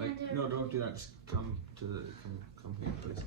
Like, no, don't do that. Just come to the come here, please.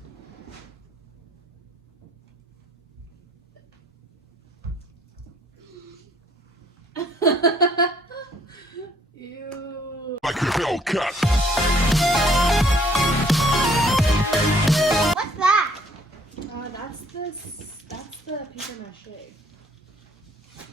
Ew. Like a Hellcat. What's that? That's the paper mache.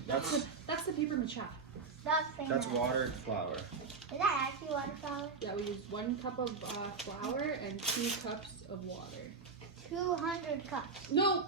That's the paper mache. That's water and flour. Is that actually water flour? Yeah, we use 1 cup of flour and 2 cups of water. 200 cups. No.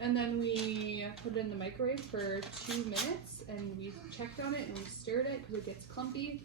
And then we put it in the microwave for 2 minutes, and we checked on it and we stirred it because it gets clumpy.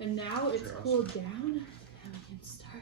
And now it's cooled down, and we can start.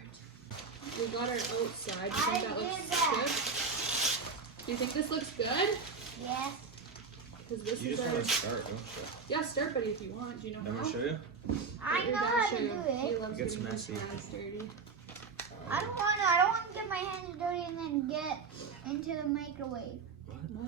We got our outside. Do you think that looks good? Do you think this looks good? Yes. Because this You is just our... want to start, don't you? Yeah, start, buddy, if you want. Do you know Let how? me show you. I Your know dad how show to you. do He it. loves It gets getting messy. his hands dirty. I don't want to get my hands dirty and then get into the microwave. No,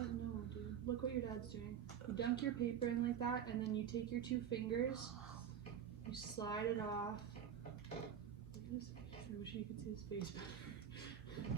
dude. Look what your dad's doing. You dunk your paper in like that, and then you take your 2 fingers, you slide it off. Look at his face. I wish you could see his face better.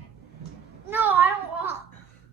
No, I don't want.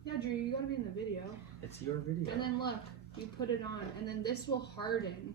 Yeah, Drew, you gotta be in the video. It's your video. And then look, you put it on, and then this will harden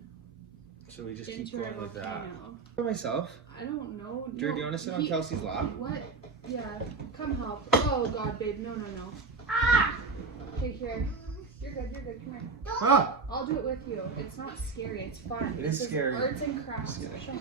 So we just keep into going our like that. volcano. For myself. I don't know. Drew, No, do you want to sit on Kelsey's lap? What? Yeah, come help. Oh God, babe, no. Ah! Okay, here. You're good, come here. Don't. Ah! I'll do it with you. It's not scary, it's fun. It This is scary. Arts and crafts. Show me.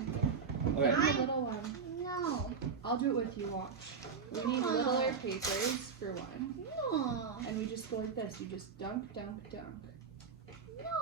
Okay. Give me a little one. No. I'll do it with you, watch. We need littler papers for one. No. And we just go like this. You just dunk.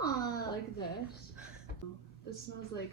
No. Like this. This smells like...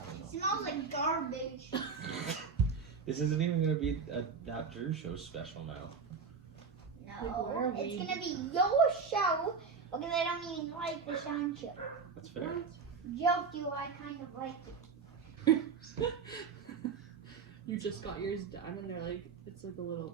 It smells like garbage. This isn't even going to be a That Drew Show special now. No. where are It's we? gonna be your show because I don't even like the Shaun Show. That's fair. Joke you, I kind of like it. You just got yours done and they're like, it's like a little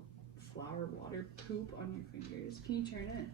flour water poop on your fingers. Can you turn it?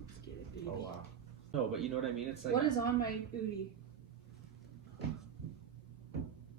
Let's get it, baby. Oh, wow. No, but you know what I mean? It's like... What is on my Udi?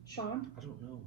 Sean? I don't know.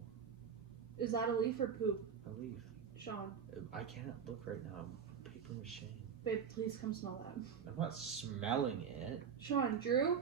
Is that a leaf or poop? A leaf. Sean. I can't look right now. Paper mache. Babe, please come smell that. I'm not smelling it. Sean, Drew?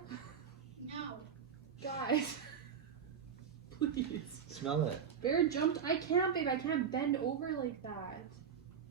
No. Guys. Please. Smell it. Bear jumped. I can't, babe. I can't bend over like that.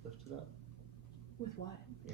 Lift it up. With what? Yeah.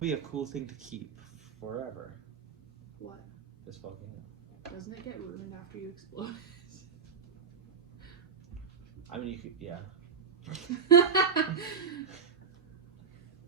Be a cool thing to keep forever. What? This volcano. Doesn't it get ruined after you explode? I mean, you could, yeah.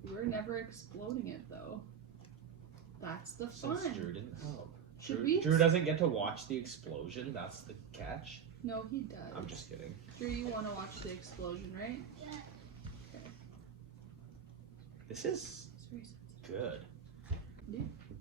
We're never exploding it though. That's the fun. Since Drew didn't help. Should we? Drew doesn't get to watch the explosion. That's the catch. No, he does. I'm just kidding. Drew, you want to watch the explosion, right? Yeah. This is It's very good.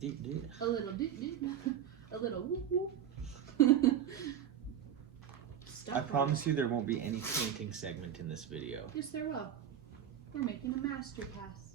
Dude. Dude. A little a little whoop whoop. Stuff I on promise you there won't be any painting segment in this video. it. Yes, there will. We're making a master pass.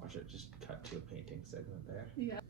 Watch it just cut to a painting segment there. Yeah.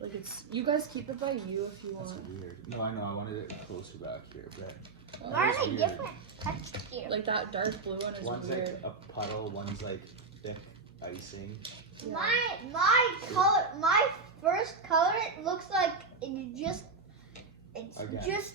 Like it's. You guys keep it by you if you want. That's weird. No, I know. I wanted it closer back here, but Why are they different textures? Like that dark blue one is one's weird. like a puddle, one's like thick icing. Yeah. My color, my first color, it looks like it's Again. just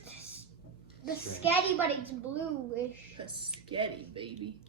the Strange. sketty, but it's bluish. A sketty baby.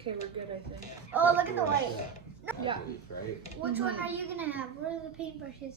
Okay, we're good, I think. Oh, look at the white. Yeah. Right? Which Mhm. one are you gonna have? Where are the paintbrushes?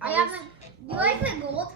I Always- haven't. Do you like the gold?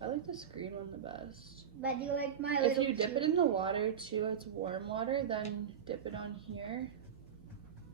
I like this green one the best. But do you like my If little? you dip it in the water too, it's warm water, then dip it on here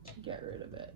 to get rid of it.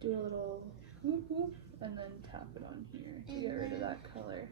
Do a little whoop whoop and then tap it on here to get rid of that color.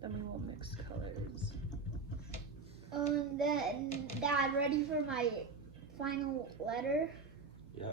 Then we will mix colors. And then, Dad, ready for my final letter? Yeah.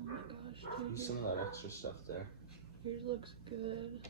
Oh my gosh, dude. Some of that extra stuff there. Yours looks good.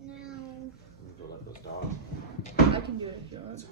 No. I'm gonna let those dogs. I can do it if you want.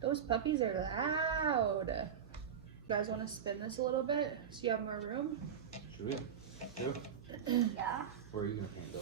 Those puppies are loud. You guys want to spin this a little bit so you have more room? Should we? Two? Yeah. Where are you gonna paint though?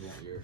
You want your?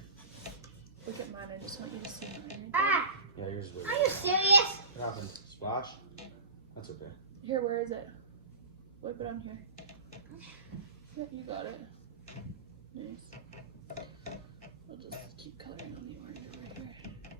Look at mine. I just want you to see mine. Ah! Yeah, yours is. Are you serious? What happened? Splash? That's okay. Here, where is it? Wipe it on here. Yeah, you got it. Nice. I'll just keep coloring on the orange over here.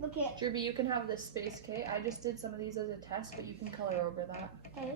Look at. Derby, you can have this space, okay? I just did some of these as a test, but you can color over that. Okay.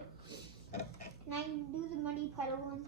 Can I do the muddy puddle one?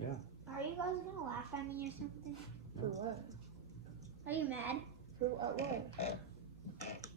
Yeah. Are you guys gonna laugh at me or something? For what? Are you mad? For what?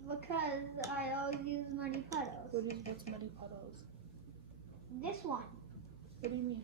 Because I always use muddy puddles. What's muddy puddles? This one. What do you mean?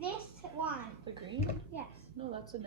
This one. The green? Yes. No, that's a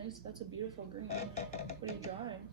beautiful green. What are you drawing?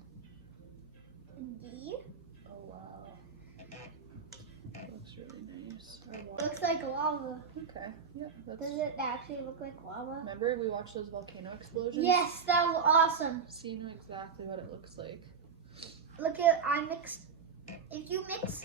D. Oh wow. That looks really nice. Looks like lava. Okay, yeah. Does it actually look like lava? Remember we watched those volcano explosions? Yes, that was awesome. So you know exactly what it looks like. Look at, I mixed, if you mix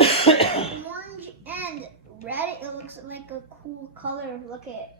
orange and red, it looks like a cool color. Look at.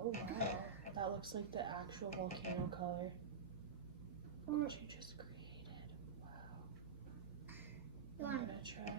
Oh wow. That looks like the actual volcano color. What you just created. Wow. I'm gonna try.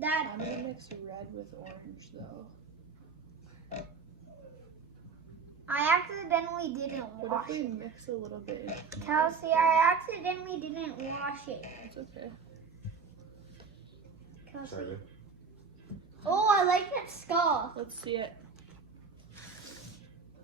That. I'm gonna mix red with orange though. I accidentally didn't What wash if we it. mix a little bit? Kelsey, I accidentally didn't wash it. It's okay. Kelsey. Sorry. Oh, I like that skull. Let's see it.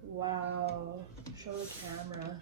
Wow. Show the camera.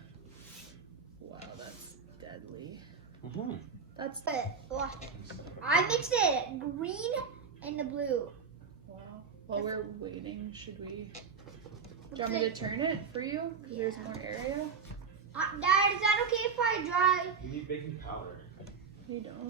Wow, that's deadly. Mm-hmm. That's But watch. I mixed it green and the blue. wow. While we're waiting, should we? Do you want me to turn it for you? Because there's more area. Dad, is that okay if I dry? You need baking powder. You don't.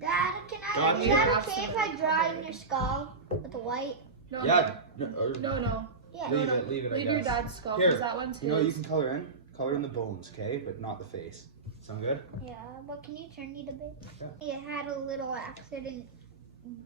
Dad, is Gotcha. that okay if I dry in your skull with the white? No. Yeah. No. Yeah. Leave it. Leave it. I Leave guess. your dad's skull Here, because that one's You know what you his. can color in? Color in the bones, okay? But not the face. Sound good? Yeah, but can you turn it a bit? Yeah. It had a little accident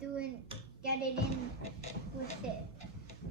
get it in with it.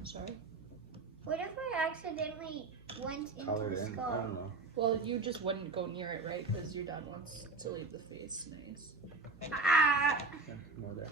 Sorry. What if I accidentally went into Color the it in. I skull? don't know. Well, you just wouldn't go near it, right? Because your dad wants to leave the face nice. Ah! Yeah, more there.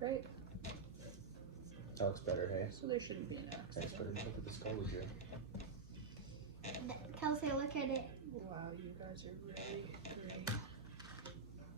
Right? That looks better, hey? So there shouldn't be an That's accident. better. Look at the skull with you. Kelsey, look at it. Wow, you guys are really great.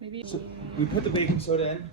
Maybe So we put the baking soda in,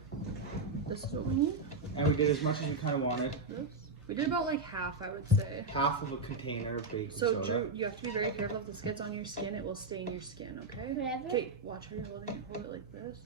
this is what we need. and we did as much as we kind of wanted. This. We did about like half, I would say. Half of a container of baking So soda. Drew, you have to be very careful if this gets on your skin. It will stain your skin. Okay. Whatever. Okay. Watch how you're holding it. Hold it like this.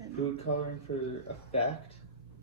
And Food coloring for effect.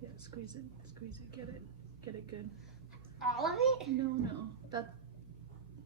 yeah, squeeze it. Squeeze it. Get it. Get it good. All of it? No. That.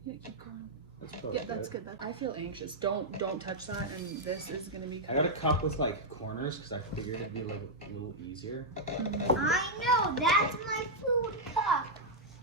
Yeah, keep going. That's probably Yeah, that's good. I feel anxious. Don't touch that. And this is gonna be. I got a cup with like corners because I figured it'd be like a little easier. I know, that's my food cup.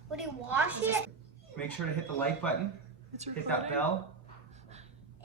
Would you wash it? Make sure to hit the like button. It's Hit recording. that bell.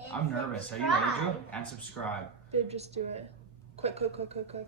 And I'm nervous. Are you ready, Drew? subscribe. And subscribe. Babe, just do it. Quick. Whoa,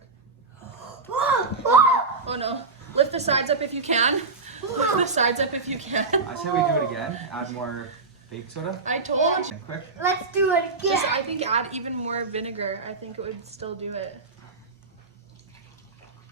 whoa. Oh no. Lift the sides up if you can. Lift the sides up if you can. I say we do it again. Add more baking soda. I told you. And quick. Let's do it again. Just, I think add even more vinegar. I think it would still do it.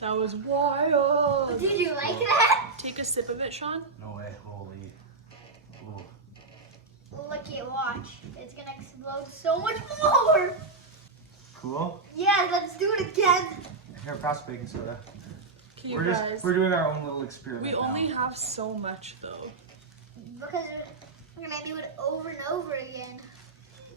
That was wild. Did you like that? Take a sip of it, Sean. No way. Holy. Ooh. Look at watch. It's gonna explode so much more. Cool. Yeah, let's do it again. Here, pass the baking soda. Okay, you guys. We're doing our own little experiment. We now. only have so much though. Because we're gonna do it over and over again.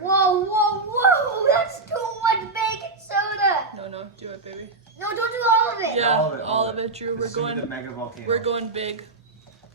Whoa, that's too much baking soda. No, do it, baby. No, don't do all of it. Yeah, all of it, all of it, Drew. This is gonna be the mega volcano. We're going big.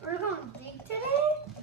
We're going big today?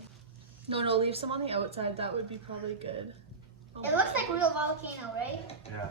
No, leave some on the outside. That would be probably good. Oh It looks like real volcano, right? Yeah.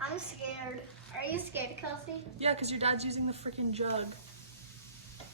I'm scared. Are you scared, Kelsey? Yeah, because your dad's using the freaking jug.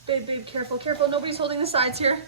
Babe, careful. Nobody's holding the sides here.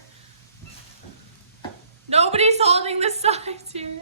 Nobody's holding the sides here.